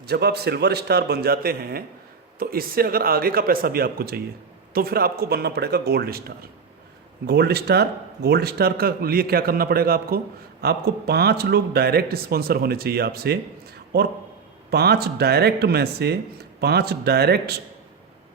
जब आप silver star बन जाते हैं तो इससे अगर आगे का पैसा भी आपको चाहिए तो फिर आपको बनना पड़ेगा गोल्ड स्टार। गोल्ड स्टार का लिए क्या करना पड़ेगा आपको? आपको 5 लोग डायरेक्ट स्पॉन्सर होने चाहिए आपसे, और 5 डायरेक्ट में से 5 डायरेक्ट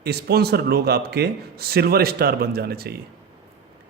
स्पॉन्सर लोग आपके सिल्वर स्टार बन जाने चाहिए।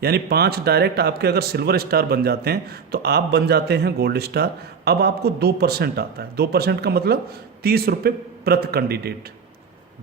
यानी 5 डायरेक्ट आपके अगर सिल्वर स्टार बन जाते हैं तो आप बन जाते हैं गोल्ड स्टार। अब आपको 2% आता है। 2% का मतलब 30 रुपये प्रति कैंडिडेट।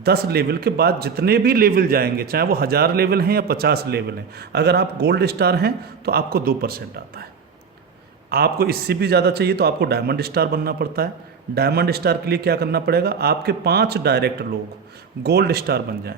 10 लेवल के बाद जितने भी लेवल जाएंगे, चाहे वो 1000 लेवल हैं या 50 लेवल हैं, अगर आप गोल्ड स्टार हैं तो आपको 2% आता है। आपको इससे भी ज़्यादा चाहिए तो आपको डायमंड स्टार बनना पड़ता है। डायमंड स्टार के लिए क्या करना पड़ेगा? आपके 5 डायरेक्ट लोग गोल्ड स्टार बन जाएं।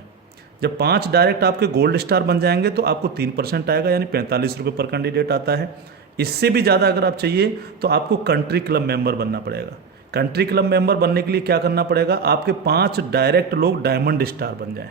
जब 5 डायरेक्ट आपके गोल्ड स्टार बन जाएंगे तो आपको 3% आएगा, यानी 45 रुपये पर कैंडिडेट आता है। इससे भी ज़्यादा अगर आप चाहिए तो आपको कंट्री क्लब मेंबर बनना पड़ेगा। कंट्री क्लब मेंबर बनने के लिए क्या करना पड़ेगा? आपके 5 डायरेक्ट लोग डायमंड स्टार बन जाएं।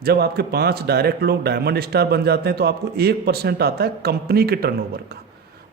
जब आपके 5 डायरेक्ट लोग डायमंड स्टार बन जाते हैं तो आपको 1% आता है कंपनी के टर्नओवर का,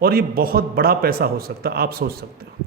और ये बहुत बड़ा पैसा हो सकता है, आप सोच सकते हो।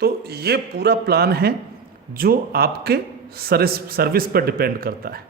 तो ये पूरा प्लान है जो आपके सर्विस पर डिपेंड करता है।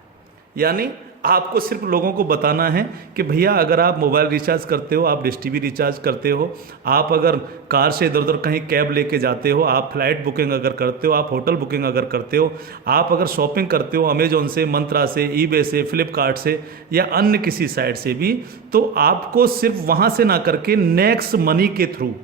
यानी आपको सिर्फ लोगों को बताना है कि भैया अगर आप मोबाइल रिचार्ज करते हो, आप डिश टीवी रिचार्ज करते हो, आप अगर कार से इधर उधर कहीं कैब लेके जाते हो, आप फ्लाइट बुकिंग अगर करते हो, आप होटल बुकिंग अगर करते हो, आप अगर शॉपिंग करते हो अमेजोन से, मंत्रा से, ईबे से, फ्लिपकार्ट से या अन्य किसी साइट से भी, तो आपको सिर्फ वहाँ से ना करके नेक्स्ट मनी के थ्रू,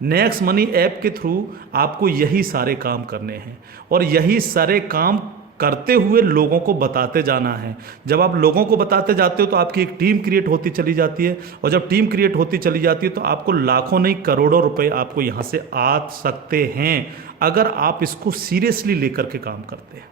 नेक्स्ट मनी ऐप के थ्रू आपको यही सारे काम करने हैं, और यही सारे काम करते हुए लोगों को बताते जाना है। जब आप लोगों को बताते जाते हो तो आपकी एक टीम क्रिएट होती चली जाती है, और जब टीम क्रिएट होती चली जाती है तो आपको लाखों नहीं करोड़ों रुपए आपको यहाँ से आ सकते हैं, अगर आप इसको सीरियसली लेकर के काम करते हैं।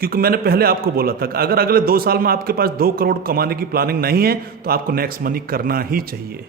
क्योंकि मैंने पहले आपको बोला था कि अगर अगले 2 साल में आपके पास 2 करोड़ कमाने की प्लानिंग नहीं है तो आपको नेक्स्ट मनी करना ही चाहिए।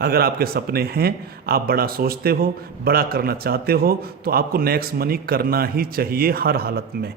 अगर आपके सपने हैं, आप बड़ा सोचते हो, बड़ा करना चाहते हो, तो आपको नेक्स्ट मनी करना ही चाहिए हर हालत में।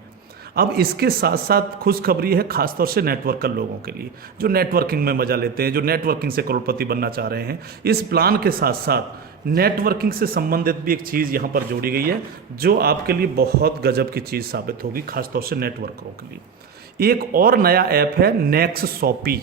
अब इसके साथ साथ खुशखबरी है खासतौर से नेटवर्कर लोगों के लिए, जो नेटवर्किंग में मजा लेते हैं, जो नेटवर्किंग से करोड़पति बनना चाह रहे हैं। इस प्लान के साथ साथ नेटवर्किंग से संबंधित भी एक चीज़ यहाँ पर जोड़ी गई है जो आपके लिए बहुत गजब की चीज़ साबित होगी, खासतौर से नेटवर्करों के लिए। एक और नया ऐप है next Shopee.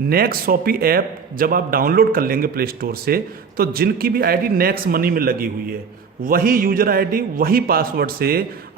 Next Shopee app जब आप डाउनलोड कर लेंगे प्ले स्टोर से, तो जिनकी भी आईडी नेक्स्ट मनी में लगी हुई है, वही यूजर आईडी, वही पासवर्ड से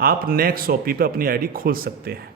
आप नेक्स्ट शॉपी पे अपनी आईडी खोल सकते हैं।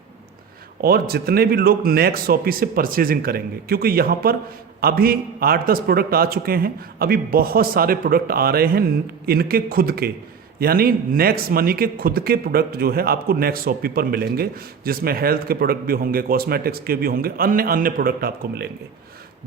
और जितने भी लोग नेक्स्ट शॉपी से परचेजिंग करेंगे, क्योंकि यहाँ पर अभी 8-10 प्रोडक्ट आ चुके हैं, अभी बहुत सारे प्रोडक्ट आ रहे हैं इनके खुद के, यानी नेक्स्ट मनी के खुद के प्रोडक्ट जो है आपको नेक्स्ट शॉपी पर मिलेंगे, जिसमें हेल्थ के प्रोडक्ट भी होंगे, कॉस्मेटिक्स के भी होंगे, अन्य अन्य प्रोडक्ट आपको मिलेंगे।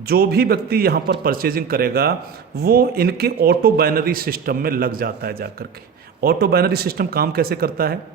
जो भी व्यक्ति यहाँ पर परचेजिंग करेगा वो इनके ऑटो बाइनरी सिस्टम में लग जाता है जाकर के। ऑटो बाइनरी सिस्टम काम कैसे करता है?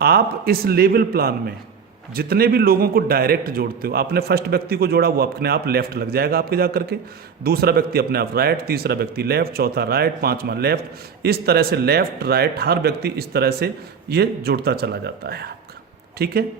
आप इस लेवल प्लान में जितने भी लोगों को डायरेक्ट जोड़ते हो, आपने फर्स्ट व्यक्ति को जोड़ा, वो अपने आप लेफ्ट लग जाएगा आपके जा करके, दूसरा व्यक्ति अपने आप राइट, तीसरा व्यक्ति लेफ्ट, चौथा राइट, पांचवा लेफ्ट, इस तरह से लेफ्ट राइट हर व्यक्ति इस तरह से ये जुड़ता चला जाता है आपका। ठीक है।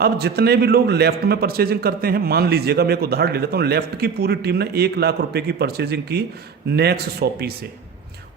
अब जितने भी लोग लेफ्ट में परचेजिंग करते हैं, मान लीजिएगा मैं एक उदाहरण ले लेता हूँ, लेफ्ट की पूरी टीम ने 1 लाख रुपए की परचेजिंग की नेक्स्ट शॉपी से,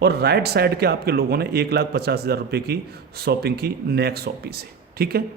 और राइट साइड के आपके लोगों ने 1,50,000 रुपये की शॉपिंग की नेक्स्ट शॉपी से। ठीक है।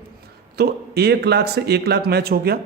तो 1 लाख से 1 लाख मैच हो गया,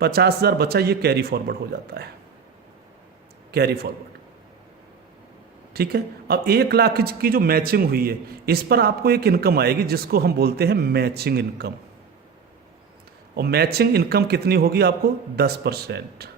50,000 बचा, ये कैरी फॉरवर्ड हो जाता है, कैरी फॉरवर्ड। ठीक है। अब 1 लाख की जो मैचिंग हुई है, इस पर आपको एक इनकम आएगी जिसको हम बोलते हैं मैचिंग इनकम। और मैचिंग इनकम कितनी होगी आपको? 10%।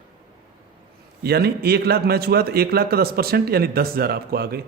यानी 1 लाख मैच हुआ है तो 1 लाख का 10% यानी 10,000 आपको आ गए।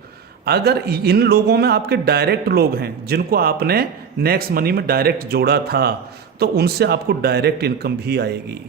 अगर इन लोगों में आपके डायरेक्ट लोग हैं जिनको आपने नेक्स्ट मनी में डायरेक्ट जोड़ा था, तो उनसे आपको डायरेक्ट इनकम भी आएगी।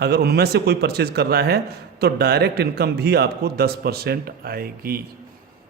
अगर उनमें से कोई परचेज कर रहा है तो डायरेक्ट इनकम भी आपको 10% आएगी।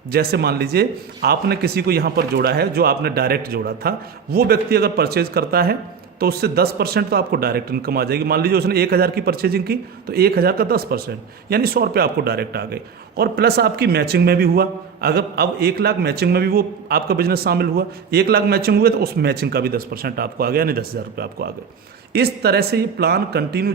जैसे मान लीजिए आपने किसी को यहाँ पर जोड़ा है, जो आपने डायरेक्ट जोड़ा था, वो व्यक्ति अगर परचेज करता है तो उससे 10% तो आपको डायरेक्ट इनकम आ जाएगी। मान लीजिए उसने 1,000 की परचेजिंग की तो 1,000 का 10% यानी 100 रुपये आपको डायरेक्ट आ गए, और प्लस आपकी मैचिंग में भी हुआ। अगर अब 1 लाख मैचिंग में भी वो आपका बिजनेस शामिल हुआ, 1 लाख मैचिंग हुए तो उस मैचिंग का भी 10% आपको आ गया, यानी 10,000 रुपये आपको आ गए। इस तरह से ये प्लान कंटिन्यू,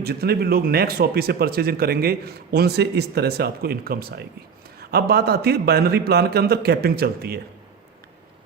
जितने भी लोग नेक्स्ट शॉपी से परचेजिंग करेंगे उनसे इस तरह से आपको इनकम्स आएगी। अब बात आती है बाइनरी प्लान के अंदर कैपिंग चलती है।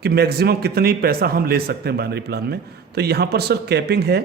कि मैक्सिमम कितनी पैसा हम ले सकते हैं बाइनरी प्लान में। तो यहाँ पर सर कैपिंग है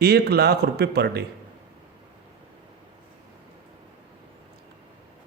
1,00,000 रुपये पर डे,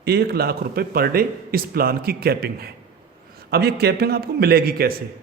1,00,000 रुपये पर डे इस प्लान की कैपिंग है। अब ये कैपिंग आपको मिलेगी कैसे,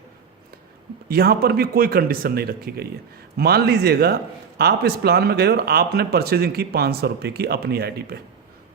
यहाँ पर भी कोई कंडीशन नहीं रखी गई है। मान लीजिएगा आप इस प्लान में गए और आपने परचेजिंग की 500 रुपये की अपनी आईडी पे,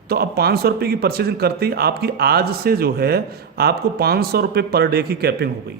तो अब 500 रुपये की परचेजिंग करते ही आपकी आज से जो है आपको 500 रुपये पर डे की कैपिंग हो गई।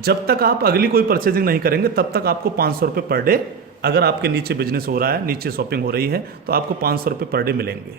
जब तक आप अगली कोई परचेजिंग नहीं करेंगे तब तक आपको 500 रुपये पर डे, अगर आपके नीचे बिजनेस हो रहा है, नीचे शॉपिंग हो रही है, तो आपको 500 रुपये पर डे मिलेंगे।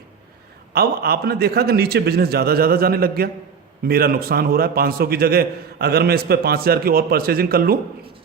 अब आपने देखा कि नीचे बिजनेस ज़्यादा जाने लग गया, मेरा नुकसान हो रहा है, 500 की जगह अगर मैं इस पर 5,000 की और परचेजिंग कर लूँ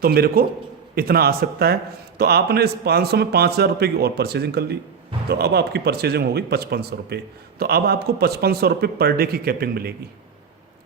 तो मेरे को इतना आ सकता है। तो आपने इस 500 में 5,000 रुपये की और परचेजिंग कर ली, तो अब आपकी परचेजिंग हो गई 5,500 रुपये। तो अब आपको 5,500 रुपये पर डे की कैपिंग मिलेगी,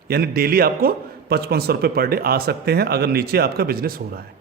यानी डेली आपको 5,500 रुपये पर डे आ सकते हैं अगर नीचे आपका बिजनेस हो रहा है।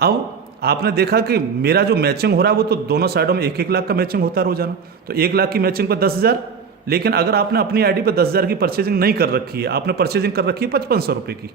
अब आपने देखा कि मेरा जो मैचिंग हो रहा है वो तो दोनों साइडों में 1-1 लाख का मैचिंग होता है रोजाना, तो 1 लाख की मैचिंग पर 10,000। लेकिन अगर आपने अपनी आईडी पर 10,000 की परचेजिंग नहीं कर रखी है, आपने परचेजिंग कर रखी है 5,500 रुपये की,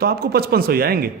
तो आपको 5,500 ही आएंगे,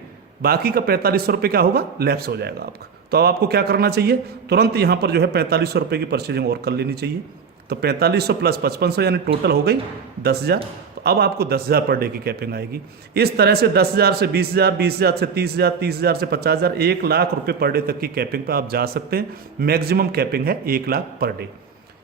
बाकी का 4,500 रुपये क्या होगा, लैप्स हो जाएगा आपका। तो अब आपको क्या करना चाहिए, तुरंत यहाँ पर जो है 4,500 रुपये की परचेजिंग और कर लेनी चाहिए। तो 4,500 प्लस 5,500 यानी टोटल हो गई 10,000। तो अब आपको 10,000 पर डे की कैपिंग आएगी। इस तरह से 10,000 से 20,000, 20,000 से 30,000, 30,000 से 50,000, 1,00,000 रुपये पर डे तक की कैपिंग पर आप जा सकते हैं। मैक्सिमम कैपिंग है 1,00,000 पर डे।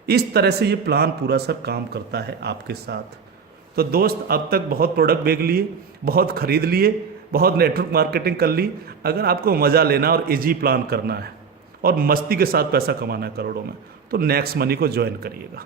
इस तरह से ये प्लान पूरा सर काम करता है आपके साथ। तो दोस्त, अब तक बहुत प्रोडक्ट बेच लिए, बहुत खरीद लिए, बहुत नेटवर्क मार्केटिंग कर ली। अगर आपको मज़ा लेना और इजी प्लान करना है और मस्ती के साथ पैसा कमाना है करोड़ों में, तो नेक्स्ट मनी को ज्वाइन करिएगा।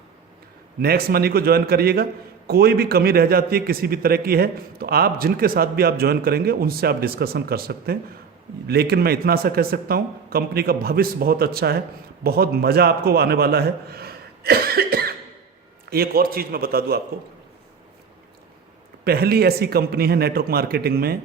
नेक्स्ट मनी को ज्वाइन करिएगा। कोई भी कमी रह जाती है किसी भी तरह की है तो आप जिनके साथ भी आप ज्वाइन करेंगे उनसे आप डिस्कशन कर सकते हैं। लेकिन मैं इतना सा कह सकता हूँ, कंपनी का भविष्य बहुत अच्छा है, बहुत मज़ा आपको आने वाला है। एक और चीज़ मैं बता दूँ आपको, पहली ऐसी कंपनी है नेटवर्क मार्केटिंग में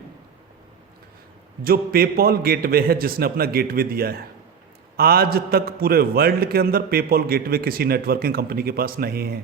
जो पेपॉल गेटवे है, जिसने अपना गेटवे दिया है। आज तक पूरे वर्ल्ड के अंदर पेपॉल गेटवे किसी नेटवर्किंग कंपनी के पास नहीं है।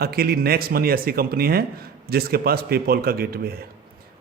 अकेली नेक्स्ट मनी ऐसी कंपनी है जिसके पास पेपॉल का गेटवे है।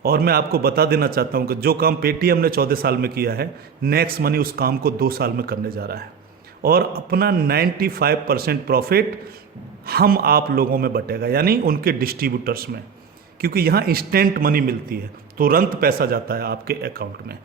और मैं आपको बता देना चाहता हूं कि जो काम पेटीएम ने 14 साल में किया है, नेक्स्ट मनी उस काम को 2 साल में करने जा रहा है। और अपना 95% प्रॉफिट हम आप लोगों में बटेगा, यानी उनके डिस्ट्रीब्यूटर्स में, क्योंकि यहाँ इंस्टेंट मनी मिलती है, तुरंत पैसा जाता है आपके अकाउंट में,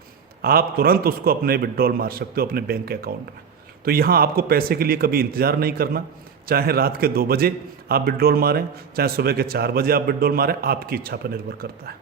आप तुरंत उसको अपने विड्रॉल मार सकते हो अपने बैंक अकाउंट में। तो यहाँ आपको पैसे के लिए कभी इंतज़ार नहीं करना, चाहे रात के 2 बजे आप विड्रॉल मारें, चाहे सुबह के 4 बजे आप विड्रॉल मारें, आपकी इच्छा पर निर्भर करता है।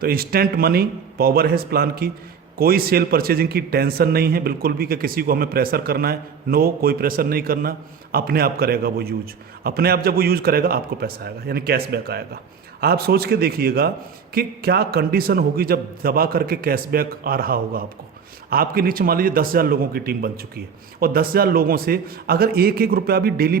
तो इंस्टेंट मनी पावर है इस प्लान की। कोई सेल परचेजिंग की टेंशन नहीं है बिल्कुल भी कि किसी को हमें प्रेशर करना है। नो, कोई प्रेशर नहीं करना, अपने आप करेगा वो यूज। अपने आप जब वो यूज करेगा आपको पैसा आएगा, यानी कैशबैक आएगा। आप सोच के देखिएगा कि क्या कंडीशन होगी जब दबा करके कैशबैक आ रहा होगा आपको। आपके नीचे मान लीजिए 10,000 लोगों की टीम बन चुकी है और 10,000 लोगों से अगर 1-1 रुपया भी डेली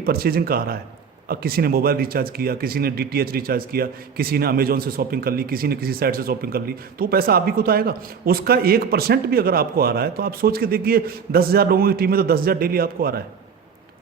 परचेजिंग का आ रहा है, अब किसी ने मोबाइल रिचार्ज किया, किसी ने DTH रिचार्ज किया, किसी ने अमेजोन से शॉपिंग कर ली, किसी ने किसी साइट से शॉपिंग कर ली, तो पैसा आप ही को तो आएगा। उसका 1% भी अगर आपको आ रहा है तो आप सोच के देखिए 10,000 लोगों की टीम है तो 10,000 डेली आपको आ रहा है।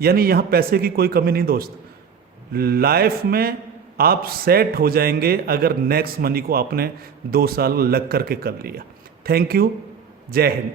यानी यहाँ पैसे की कोई कमी नहीं दोस्त। लाइफ में आप सेट हो जाएंगे अगर नेक्स्ट मनी को आपने 2 साल लग करके कर लिया। थैंक यू, जय हिंद।